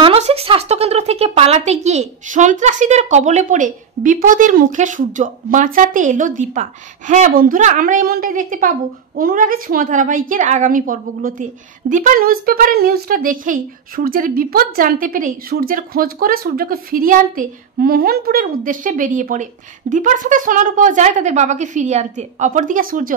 মানসিক স্বাস্থ্যকেন্দ্র থেকে পালাতে গিয়ে সন্ত্রাসীদের কবলে পড়ে বিপদের মুখে সূর্য, বাঁচাতে এলো দীপা। হ্যাঁ বন্ধুরা, আমরা এমনটাই দেখতে পাবো অনুরাগের ছোঁয়া ধারাবাহিকের আগামী পর্বগুলোতে। দীপা নিউজ পেপারের নিউজটা দেখেই সূর্যের বিপদ জানতে পেরে সূর্যের খোঁজ করে সূর্যকে ফিরিয়ে আনতে মোহনপুরের উদ্দেশ্যে বেরিয়ে পড়ে। দীপার সাথে সোনারূপাও যায় তাদের বাবাকে ফিরিয়ে আনতে। অপরদিকে সূর্য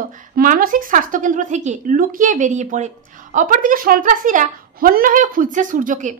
মানসিক স্বাস্থ্যকেন্দ্র থেকে লুকিয়ে বেরিয়ে পড়ে। অপরদিকে সন্ত্রাসীরা হন্য হয়ে খুঁজছে সূর্যকে।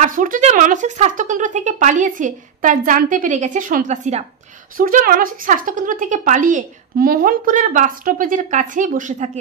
আর সূর্য যে মানসিক স্বাস্থ্যকেন্দ্র থেকে পালিয়েছে তা জানতে পেরে গেছে সন্ত্রাসীরা। সূর্য মানসিক স্বাস্থ্যকেন্দ্র থেকে পালিয়ে মোহনপুরের বাস স্টপেজের কাছেই বসে থাকে।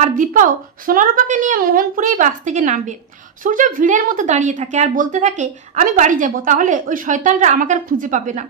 আর দীপাও সোনারূপাকে নিয়ে মোহনপুরেই বাস থেকে নামবে। সূর্য ভিড়ের মধ্যে দাঁড়িয়ে থাকে আর বলতে থাকে, আমি বাড়ি যাব, তাহলে ওই শয়তানরা আমাকে আর খুঁজে পাবে না।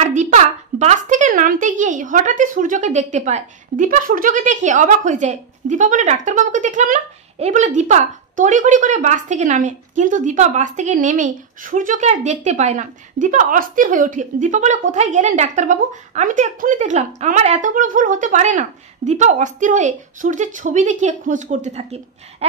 আর দীপা বাস থেকে নামতে গিয়েই হঠাৎই সূর্যকে দেখতে পায়। দীপা সূর্যকে দেখে অবাক হয়ে যায়। দীপা বলে, ডাক্তারবাবুকে দেখলাম না। এই বলে দীপা তড়িঘড়ি করে বাস থেকে নামে, কিন্তু দীপা বাস থেকে নেমে সূর্যকে আর দেখতে পায় না। দীপা অস্থির হয়ে ওঠে। দীপা বলে, কোথায় গেলেন ডাক্তারবাবু? আমি তো এক্ষুনি দেখলাম, আমার এত বড় ভুল হতে পারে না। দীপা অস্থির হয়ে সূর্যের ছবি দেখিয়ে খোঁজ করতে থাকে।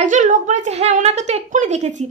একজন লোক বলেছে, হ্যাঁ ওনাকে তো এক্ষুনি দেখেছি।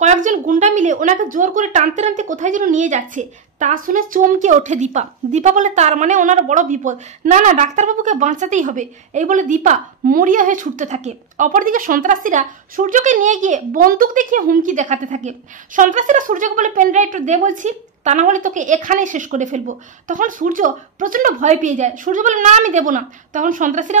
কয়েকজন গুন্ডা মিলে ওনাকে জোর করে টানতে টানতে কোথায় যেন নিয়ে যাচ্ছে। তা শুনে চমকে ওঠে দীপা। দীপা বলে, তার মানে ওনার বড় বিপদ। না না, ডাক্তারবাবুকে বাঁচাতেই হবে। এই বলে দীপা মরিয়া হয়ে ছুটতে থাকে। অপরদিকে সন্ত্রাসীরা সূর্যকে নিয়ে গিয়ে বন্দুক দেখিয়ে হুমকি দেখাতে থাকে। সন্ত্রাসীরা সূর্যকে বলে, পেন ড্রাইভটা দে বলছি, তা না হলে তোকে এখানেই শেষ করে ফেলবো। তখন সূর্য প্রচণ্ড ভয় পেয়ে যায়। সূর্য বলে, না আমি দেবো না। তখন সন্ত্রাসীরা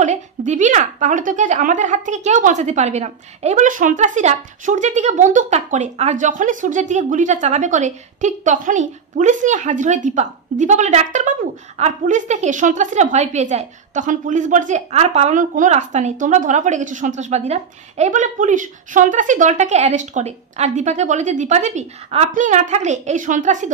বলে, দিবি না? তাহলে তোকে আমাদের হাত থেকে কেউ বাঁচাতে পারবে না। এই বলে সন্ত্রাসীরা সূর্যের দিকে বন্দুক তাক করে। আর যখনই সূর্যের দিকে গুলিটা চালাবে করে, ঠিক তখনই পুলিশ নিয়ে হাজির হয় দীপা। দীপা বলে, ডাক্তারবাবু। আর পুলিশ দেখে সন্ত্রাসীরা ভয় পেয়ে যায়। তখন পুলিশ বলছে, আর পালানোর কোনো রাস্তা নেই, তোমরা ধরা পড়ে গেছো সন্ত্রাসবাদীরা। এই বলে পুলিশ সন্ত্রাসী দলটাকে অ্যারেস্ট করে। আর দীপাকে বলে যে, দীপা দেবী, আপনি না থাকলে এই সন্ত্রাসী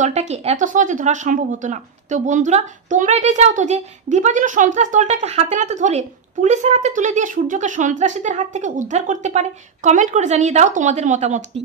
দলটাকে এত সহজে ধরা সম্ভব হতো না। তো বন্ধুরা, তোমরা এটাই চাও তো যে দীপা যেন সন্ত্রাস দলটাকে হাতে নাতে ধরে পুলিশের হাতে তুলে দিয়ে সূর্যকে সন্ত্রাসীদের হাত থেকে উদ্ধার করতে পারে? কমেন্ট করে জানিয়ে দাও তোমাদের মতামতটি।